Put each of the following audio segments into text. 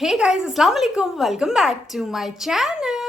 Hey guys, Assalamualaikum. Welcome back to my channel.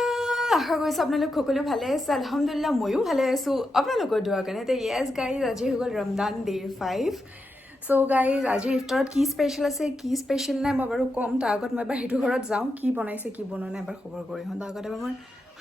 আশা কৰিছো আপোনালোক সকলো ভালে আছে আলহামদুলিল্লাহ ময়ো ভালে আছো আপোনালোকৰ দোৱা কাৰণে তে yes guys আজি হৈ গ'ল ৰমজান ডে 5 so guys আজি ইফতাৰত কি স্পেশাল আছে কি স্পেশাল নাই মই বাৰু কম তাৰ আগত মই বাহিৰ ঘৰত যাওঁ কি বনাইছে কি বনোৱা নাই এবাৰ খবৰ কৰি হন তাৰ আগত এবাৰ মোৰ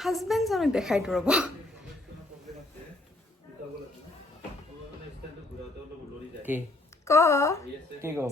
হাজবেণ্ড আমাক দেখাই ৰব কি ক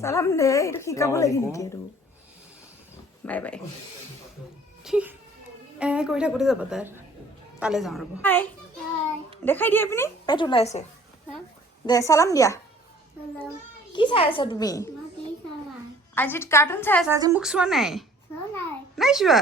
সালাম দে এটা শিকাব লাগি নেকি আৰু বাই বাই কৰি থাকোঁতে যাব তাৰ তালৈ যাওঁ ৰ'ব হাই দেখাই দিয়া আপুনি পেট ওলাই আছে দে চালাম দিয়া কি চাই আছা তুমি আজি কাৰ্টুন চাই আছা আজি মোক চোৱা নাই নাই চোৱা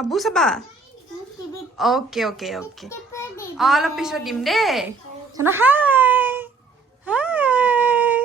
আবু চাবা অ'কে অ'কে অ'কে অলপ পিছত দিম দেই চোন হাই হাই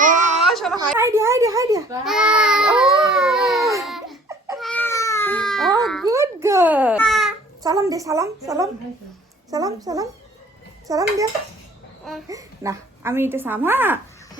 oh চলো হাই দিয়া oh good salam deh salam dia nah আমি এটা সাম হা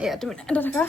এয়া তুমি এটা থাকা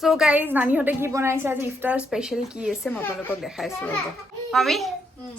সো গাইজ নানিহতে কি বনাইছে আজি ইফতার স্পেশাল কি আছে মই আপোনালোকক দেখাইছো ৰব মামি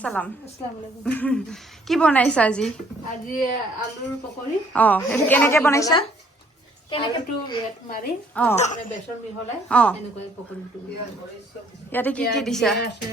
সালাম আসসালামু আলাইকুম কি বনাইছে আজি আলুৰ পকৰি এটা কেনেকে বনাইছা আলুটো ৰেড মাৰি মানে বেচন মিহলাই এনেকৈ পকৰিটো ইয়াতে কি কি দিছা আছে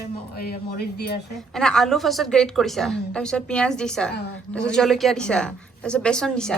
মৰিচ দি আছে মানে আলু ফাৰ্স্টত গ্ৰেট কৰিছা তাৰপিছত পিয়াজ দিছা তাৰপিছত জলকীয়া দিছা তাৰপিছত বেচন দিছা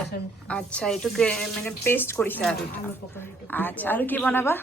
আচ্ছা এইটো মানে পেষ্ট কৰিছা আলু পকৰিটো আচ্ছা আৰু কি বনাবা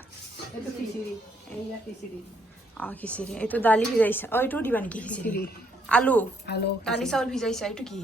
এইটো খিচিৰি এইয়া খিচিৰি খিচিৰি এইটো দালি ভিজাইছা এইটো দিবা নেকি খিচিৰি আলু দালি চাউল ভিজাইছা এইটো কি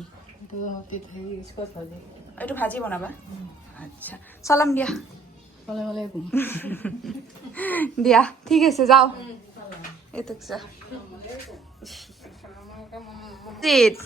এইটো ভাজি বনাবা আচ্ছা সালাম দিয়া আসসালামু আলাইকুম দিয়া ঠিক আছে যাও এইটো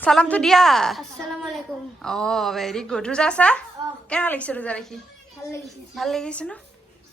সালাম তো দিয়া আসসালামু আলাইকুম ভেরি গুড রোজা আছা কেমন লাগিছে রোজা রাখি ভাল লাগিছে ন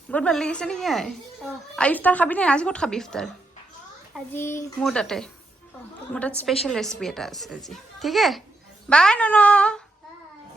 বহুত ভাল লাগিছে নেকি আৰু ইফতাৰ খাবি নে আজি ক'ত খাবি ইফতাৰ আজি মোৰ তাতে মোৰ তাত স্পেচিয়েল ৰেচিপি এটা আছে আজি ঠিক আছে বাই নন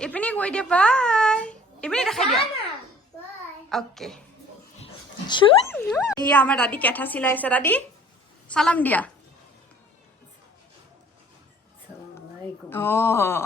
ইপিনি কৈ দিয়া বাই ইপিনি দেখাই দিয়া ওকে এয়া আমাৰ দাদি কেঠা চিলাইছে দাদি সালাম দিয়া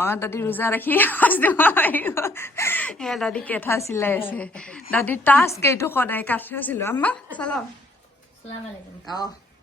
আমার দাদি রোজা রাখি দাদি কেঠা চিলাই আছে দাদির টাস্ক এইটো সদায় কাঠা ছিল আম্মা সালাম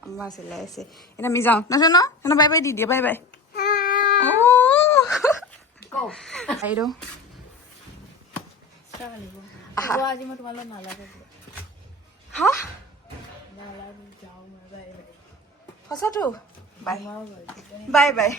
আম্মা চিলাই আছে এটা আমি যাওঁ নাচো ন বাই বাই দি দিয়ে বাই বাই বাইদেউ আজি মই তোমালৈ নালাগে হা সঁচাটো bye bye bye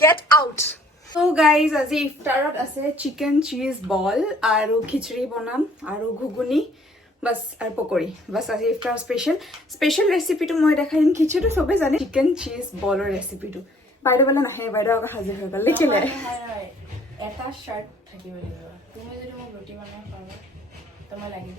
Get out. So guys, আজি ইফতাৰত আছে চিকেন চিজ বল আৰু খিচৰি বনাম আৰু ঘুগুনি বাস আৰু পকৰি বাস আজি ইফতাৰ স্পেশাল ৰেচিপিটো মই দেখাই দিম খিচৰিটো সবে জানে চিকেন চিজ বলৰ ৰেচিপিটো বাইদেউ বলে নাহে বাইদেউ আকৌ হাজিৰ হৈ গ'ল লিখিলে এটা শাৰ্ট থাকিব লাগিব তুমি যদি মোক ৰুটি বনাই পাৰা তোমাৰ লাগিব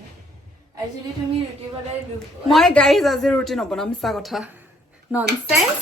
আৰু যদি তুমি ৰুটি বনাই মই গাইজ আজি ৰুটি নবনাম মিছা কথা ননসেন্স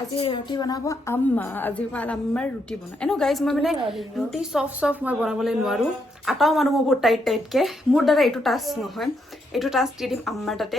আজি ৰুটি বনাব আম্মা আজি পাল আম্মাৰ ৰুটি বনাই এনো গাইজ মই মানে ৰুটি চফ্ট মই বনাবলৈ নোৱাৰো আটাও মানুহ মই বহুত টাইটকে মোৰ দ্বাৰা এইটো টাস্ক নহয় এইটো টাস্ক দি দিম আম্মাৰ তাতে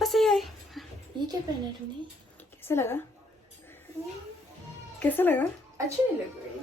বাস এই क्या पहना तूने कैसा लगा अच्छी नहीं लग रही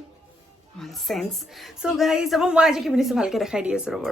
ননসেন্স সো গাইজ अब মই আজি কি বনাইছো ভালকে দেখাই দি আছো ৰ'ব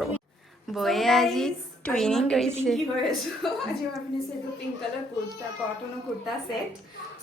বয়ে আজি টুইনিং কৰিছে কি হৈ আছে আজি মই পিন্ধিছে এইটো পিংক কালাৰ কুৰ্তা কটনৰ কুৰ্তা সেট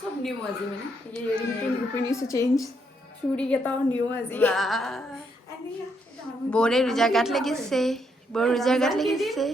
সব নিউ আজি মানে এই ৰিং পিং পিন্ধিছো চেঞ্জ চুৰি কেটাও নিউ আজি বৰে ৰোজা গাত লাগিছে বৰ ৰোজা গাত লাগিছে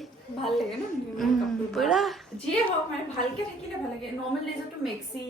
ভাল লাগে ন পুৰা যিয়ে হওক মানে ভালকে থাকিলে ভাল লাগে নৰ্মেল ডেজতো মেক্সি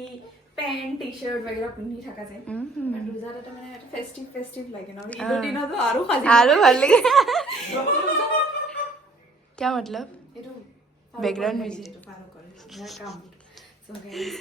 পেন্ট টি শাৰ্ট वगैरह পিন্ধি থাকা যায় আৰু ৰোজাত এটা মানে এটা ফেস্টিভ লাগে ন ঈদৰ দিনতো আৰু খাজি আৰু ভাল লাগে क्या मतलब बैकग्राउंड म्यूजिक फॉलो करे मेरा काम सो गाइस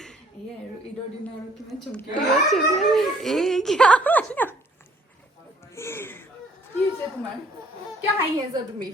ये इडो डिनर किमान चमके ए क्या কি হৈছে তোমাৰ क्या হাই আছে তুমি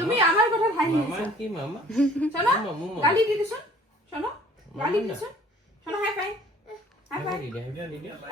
তুমি আমার কথা হাই আছে কি মামা চলো গালি দি দিছ চলো গালি দিছ চলো হাই ফাই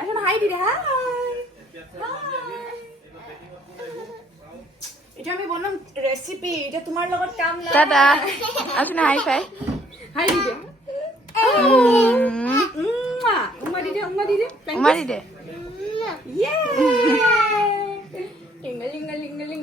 এখন হাই দি দে হাই এটা আমি বনাম ৰেচিপি এটা তোমাৰ লগত কাম নাই টাটা আপনি হাই ফাই হাই দি দে উম্মা দি দে উমা দি দে ইয়ে টিংগলিংগলিংগলিং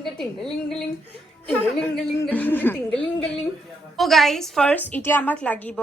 টিংগলিংগলিং ও গাইজ ফাৰ্ষ্ট এতিয়া আমাক লাগিব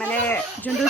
মানে যোনটো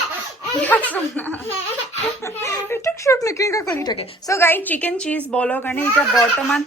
এটুক শক নকেঙ্গা কলি থাকে সো গাইজ চিকেন চিজ বলৰ কাৰণে এতিয়া বৰ্তমান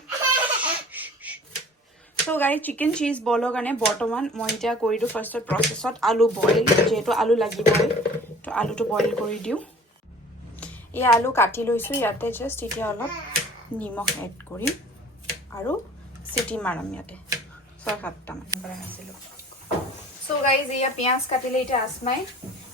সো গাইজ চিকেন চিজ বলৰ কাৰণে বৰ্তমান মই এতিয়া কৰি দিওঁ ফাৰ্ষ্টত প্ৰচেছত আলু বইল যেহেতু আলু লাগিবই তো আলুটো বইল কৰি দিওঁ এই আলু কাটি লৈছোঁ ইয়াতে জাষ্ট এতিয়া অলপ নিমখ এড কৰিম আৰু চিটি মাৰাম ইয়াতে 6-7টামান বনাইছিলোঁ সো গাইজ এয়া পিঁয়াজ কাটিলে এতিয়া আচমাই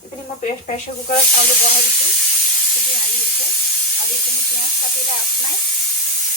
ইপিনে মই প্ৰেছাৰ কুকাৰত আলু বহাই দিছোঁ চিটি মাৰি আছে আৰু ইপিনে পিঁয়াজ কাটিলে আচমাই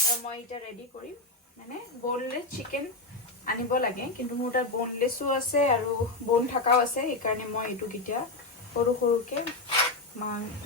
আৰু মই এতিয়া ৰেডি কৰিম মানে বনলেছ চিকেন আনিব লাগে কিন্তু মোৰ তাত বনলেছো আছে আৰু বন থাকাও আছে সেইকাৰণে মই এইটো এতিয়া সৰু সৰুকৈ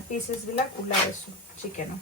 পিচেছবিলাক ওলাই আছোঁ চিকেনৰ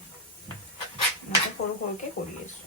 এনেকৈ সৰু সৰুকৈ কৰি আছোঁ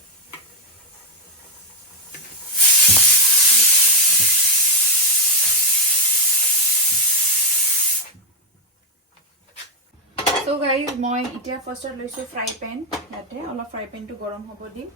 So guys, মই এতিয়া ফাৰ্ষ্টত লৈছো ফ্ৰাই পেন ইয়াতে অলপ ফ্ৰাই পেনটো গৰম হ'ব দিম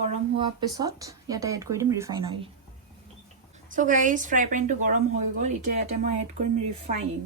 গৰম হোৱাৰ পিছত ইয়াতে এড কৰি দিম refine oil So guys, fry পেনটো গৰম হৈ গ'ল এতিয়া ইয়াতে মই এড কৰিম ৰিফাইন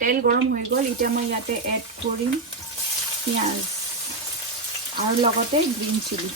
তেল গৰম হৈ গ'ল এতিয়া মই ইয়াতে এড কৰিম পিঁয়াজ আৰু লগতে গ্ৰীণ চিলি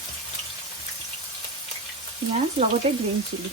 পিঁয়াজ লগতে গ্ৰীণ চিলি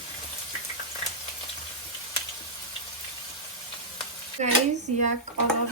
গাইজ ইয়াক অলপ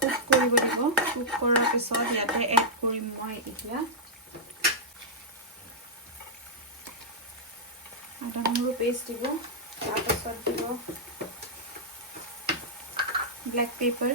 কুক কৰিব দিব কুক কৰাৰ পিছত ইয়াতে এড কৰিম মই এতিয়া আদা নহৰু পেষ্ট দিব তাৰপিছত দিব ব্লেক পেপাৰ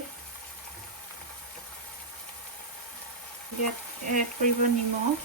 ইয়াত এড কৰিব নিমখ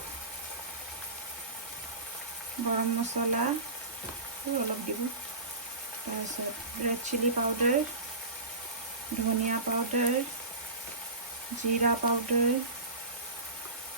গৰম মছলা অলপ দিব তাৰপিছত ৰেড চিলি পাউডাৰ ধনিয়া পাউডাৰ জিৰা পাউডাৰ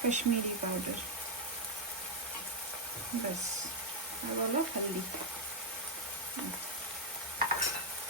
কাশ্মীৰী পাউডাৰ বছ আৰু অলপ হালধি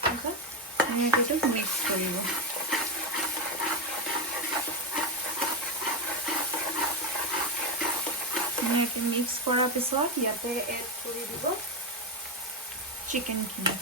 তাৰপিছত ধুনীয়াকৈ মিক্স কৰিব ধুনীয়াকৈ মিক্স কৰাৰ পিছত ইয়াতে এড কৰি দিব চিকেনখিনি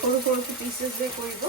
সৰু সৰুকৈ পিচেছ যে কৰিব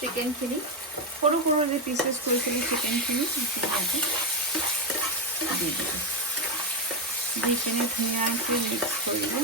চিকেনখিনি সৰু সৰু যে পিচেছ কৰিছিলোঁ চিকেনখিনি ইয়াতে দি দিব দি কিনে ধুনীয়াকৈ মিক্স কৰিব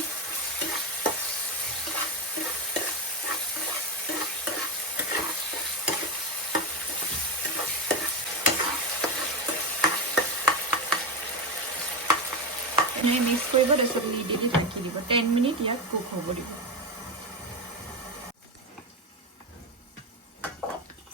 মিক্স কৰিব তাৰপিছত লিড দি ঢাকি দিব 10 মিনিট ইয়াক কুক হ'ব দিব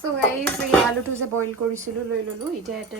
সো গাইজ এই আলুটো যে বইল কৰিছিলোঁ লৈ ল'লোঁ এতিয়া ইয়াতে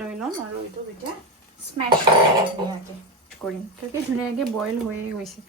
লৈ ল'ম আৰু এইটো এতিয়া স্মেছ কৰিম তাকে ধুনীয়াকৈ বইল হৈয়ে গৈছে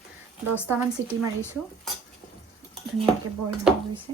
10টামান চিটি মাৰিছোঁ ধুনীয়াকৈ বইল হৈ গৈছে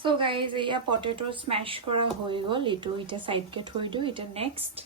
সো গাইজ এয়া পটেটো স্মেছ কৰা হৈ গ'ল এইটো এতিয়া সাইডকে থৈ দিওঁ এতিয়া নেক্সট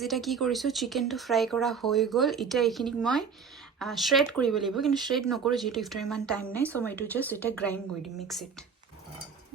যেটা কি কৰিছোঁ চিকেনটো ফ্ৰাই কৰা হৈ গ'ল এতিয়া এইখিনিক মই শ্ৰেড কৰিব লাগিব কিন্তু শ্ৰেড নকৰোঁ যেহেতু ইফতাৰ ইমান টাইম নাই চ' মই এইটো জাষ্ট এটা গ্ৰাইণ্ড কৰি দিম মিক্সিত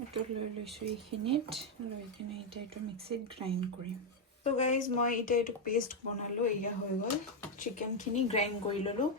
এইটো লৈ লৈছোঁ এইখিনিত লৈ কিনে এতিয়া এইটো মিক্সিত গ্ৰাইণ্ড কৰিম চ' গাইজ মই এতিয়া এইটো পেষ্ট বনালোঁ এয়া হৈ গ'ল চিকেনখিনি গ্ৰাইণ্ড কৰি ল'লোঁ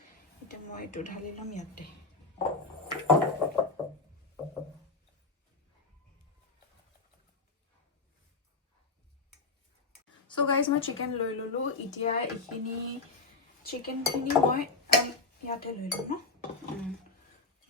এতিয়া মই এইটো ঢালি ল'ম ইয়াতে সো গাইজ মই চিকেন লৈ ল'লোঁ এতিয়া এইখিনি চিকেনখিনি মই ইয়াতে লৈ ল'ম ন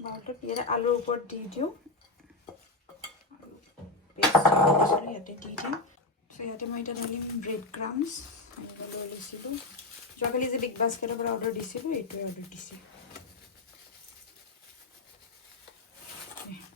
বাউলটোত ইয়াতে আলুৰ ওপৰত দি দিওঁ পেষ্ট ইয়াতে দি দিম চ' ইয়াতে মই এতিয়া ঢালিম ব্ৰেড ক্ৰাম্বছ লৈ লৈছিলোঁ যোৱাকালি যে বিগ বাস্কেটৰ পৰা অৰ্ডাৰ দিছিলোঁ এইটোৱে অৰ্ডাৰ দিছিলোঁ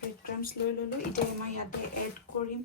ব্ৰেড ক্ৰাম্বছ লৈ ল'লোঁ এতিয়া মই ইয়াতে এড কৰিম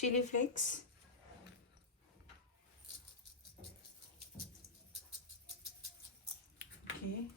chilli flakes Okay.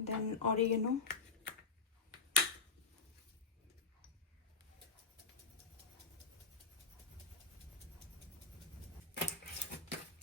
Then oregano.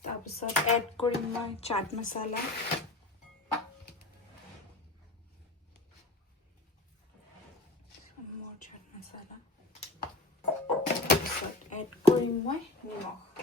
তাৰপিছত এড কৰিম মই চাট মছলা চাট মছলা তাৰপিছত এড কৰিম মই নিমখ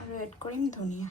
আৰু এড কৰিম ধনিয়া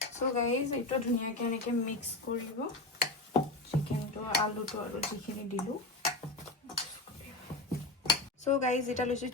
সো গাইজ এইটো ধুনীয়াকৈ এনেকৈ মিক্স কৰিব চিকেনটো আলুটো আৰু যিখিনি দিলোঁ সো গাইজ এটা লৈছোঁ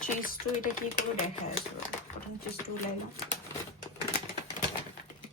চিজটো এটা কি কৰোঁ দেখাই আছোঁ প্ৰথম চিজটো ওলাই লওঁ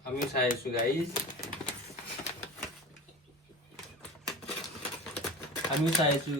আমি চাই আছোঁ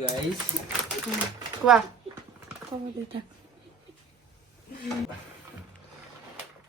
গাইজ কোৱা ক'ব দেউতা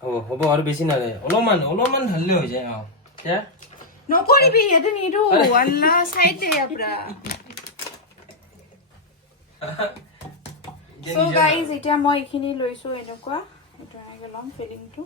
হ'ব আৰু বেছি নালাগে অলপমান ঢালিলে হৈ যায় নকৰিবি ইয়াতে নিদো আল্লাহ চাইতে আপৰা সো গাইজ এতিয়া মই এইখিনি লৈছোঁ এনেকুৱা এইটো এনেকৈ ল'ম ফিলিংটো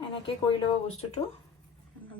এনেকৈ কৰি ল'ব বস্তুটো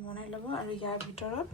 বনাই ল'ব আৰু ইয়াৰ ভিতৰত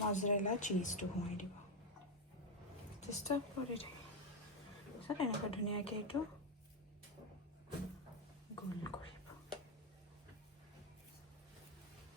মজৰেলা চিজটো সোমাই দিব চেষ্টা কৰি থাকে তাৰপিছত এনেকৈ ধুনীয়াকৈ এইটো গোল কৰিব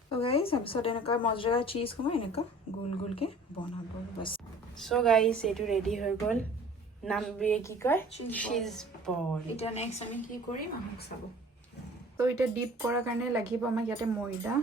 সো গাইজ তাৰপিছত এনেকুৱা মজৰেলা চিজ সোমাই এনেকুৱা গোল গোলকৈ বনাব বাছ সো গাইজ এইটো ৰেডি হৈ গ'ল নাম কি কয় চিজ বল এতিয়া নেক্সট আমি কি কৰিম আমাক চাব তো এতিয়া ডিপ কৰাৰ কাৰণে লাগিব আমাক ইয়াতে ময়দা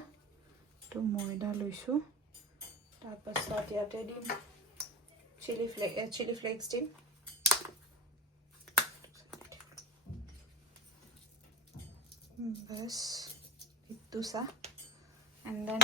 তো ময়দা লৈছোঁ তাৰপাছত ইয়াতে দিম চিলি ফ্লেক্স দিম বাছ ইটো চা এণ্ড দেন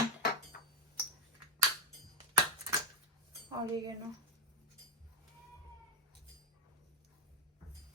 oregano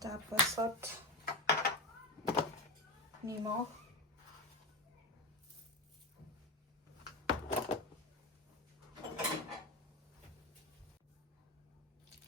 তাৰপাছত নিমখ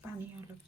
পানী অলপ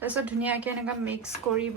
তাৰপিছত ধুনীয়াকৈ এনেকৈ মিক্স কৰিব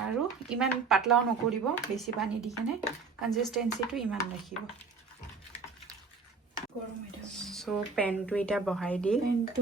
আৰু ইমান পাতলাও নকৰিব বেছি পানী দি কিনে কনচিষ্টেঞ্চিটো ইমান ৰাখিব সো পেনটো এতিয়া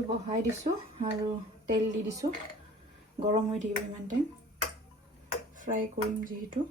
বহাই দিছোঁ আৰু তেল দি দিছোঁ গৰম হৈ থাকিব ইমান টাইম ফ্ৰাই কৰিম যিহেতু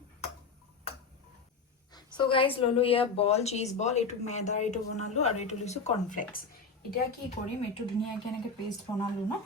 সো গাইজ ল'লোঁ ইয়াৰ চিজ বল এইটো মেদাৰ এইটো বনালোঁ আৰু এইটো লৈছোঁ কৰ্ণফ্লেক্স এতিয়া কি কৰিম এইটো ধুনীয়াকৈ এনেকৈ পেষ্ট বনালোঁ ন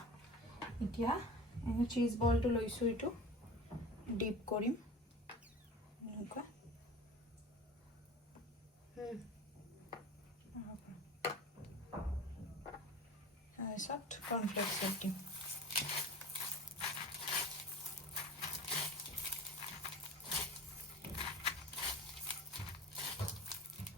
এতিয়া চিজ বলটো লৈছোঁ এইটো ডিপ কৰিম এনেকুৱা তাৰপিছত কৰ্ণফ্লেক্সত দিম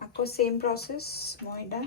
আকৌ সেম প্ৰচেছ ময়দা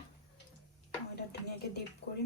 ধুনীয়াকৈ ডিপ কৰি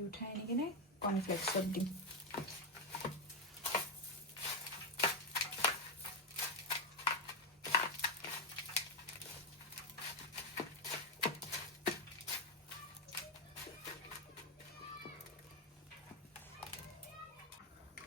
উঠাই আনি কিনে কৰ্ণফ্লেক্সত দিম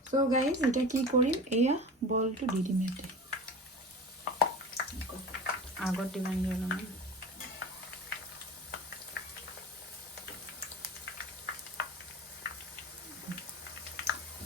সো গাইজ এতিয়া কি কৰিম এয়া বলটো দি দিম ইয়াতে আগত দিমান দি অলপমান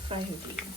ফ্ৰাই হৈ দিম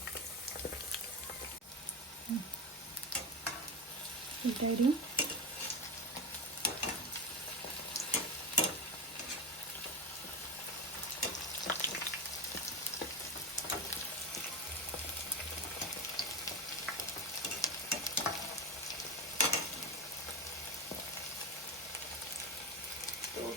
উল্টাই দিম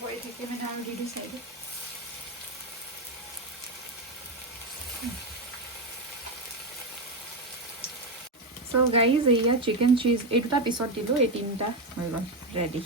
হৈ থাকে মানে আৰু দি দিওঁ চাইডে সো গাইজ এয়া চিকেন চিজ এই দুটা পিছত দিলোঁ এই তিনিটা হৈ গ'ল ৰেডি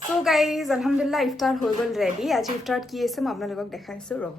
সো গাইজ আলহামদুলিল্লাহ ইফতাৰ হৈ গ'ল ৰেডি আজি ইফতাৰত কি আছে মই আপোনালোকক দেখাইছোঁ ৰ'ব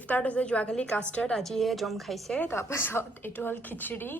ইফতাৰত আছে যোৱাকালি কাষ্টাৰ্ড আজিহে জম খাইছে তাৰপাছত এইটো হ'ল খিচিৰি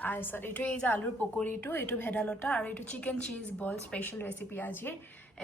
তাৰপিছত এইটো এই যে আলুৰ পকৰিটো এইটো ভেদাইলতা আৰু এইটো chicken cheese ball special recipe আজিৰ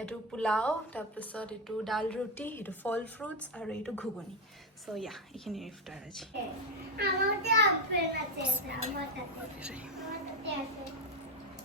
এইটো পোলাও তাৰপাছত এইটো ডাল ৰুটি এইটো ফল ফ্ৰুটছ আৰু এইটো ঘুগুনি চ' ইয়া এইখিনি ইফতাৰ আজি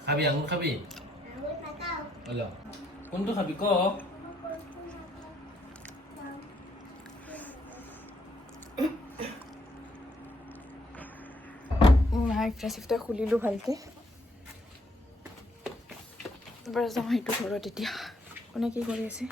খাবি আঙুৰ খাবি ওলা কোনটো খাবি ক ইফতাৰ চিফতাৰ খুলিলোঁ ভালকৈ এবাৰ যাওঁ সেইটো ঘৰত এতিয়া কোনে কি কৰি আছে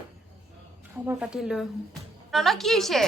খবৰ পাতি লৈ আহোঁ ন কি হৈছে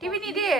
টিভি নিদিয়ে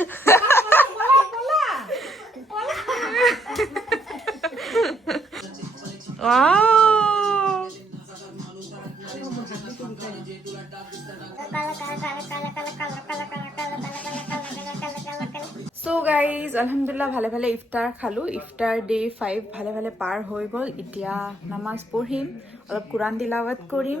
So guys, Alhamdulillah ভালে ভালে ইফতাৰ খালোঁ ইফতাৰ ডে 5 ভালে ভালে পাৰ হৈ গ'ল এতিয়া নামাজ পঢ়িম অলপ কুৰান তিলাৱত কৰিম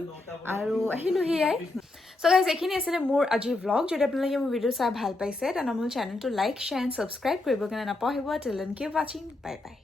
আৰু আহিলোঁ সেয়াই So guys, এইখিনি আছিলে মোৰ আজি vlog যদি আপোনালোকে মোৰ ভিডিঅ' চাই ভাল পাইছে তেনে মোৰ চেনেলটো লাইক শ্বেয়াৰ এণ্ড ছাবস্ক্ৰাইব কৰিব কাৰণে নাপাহৰিব till then keep watching bye bye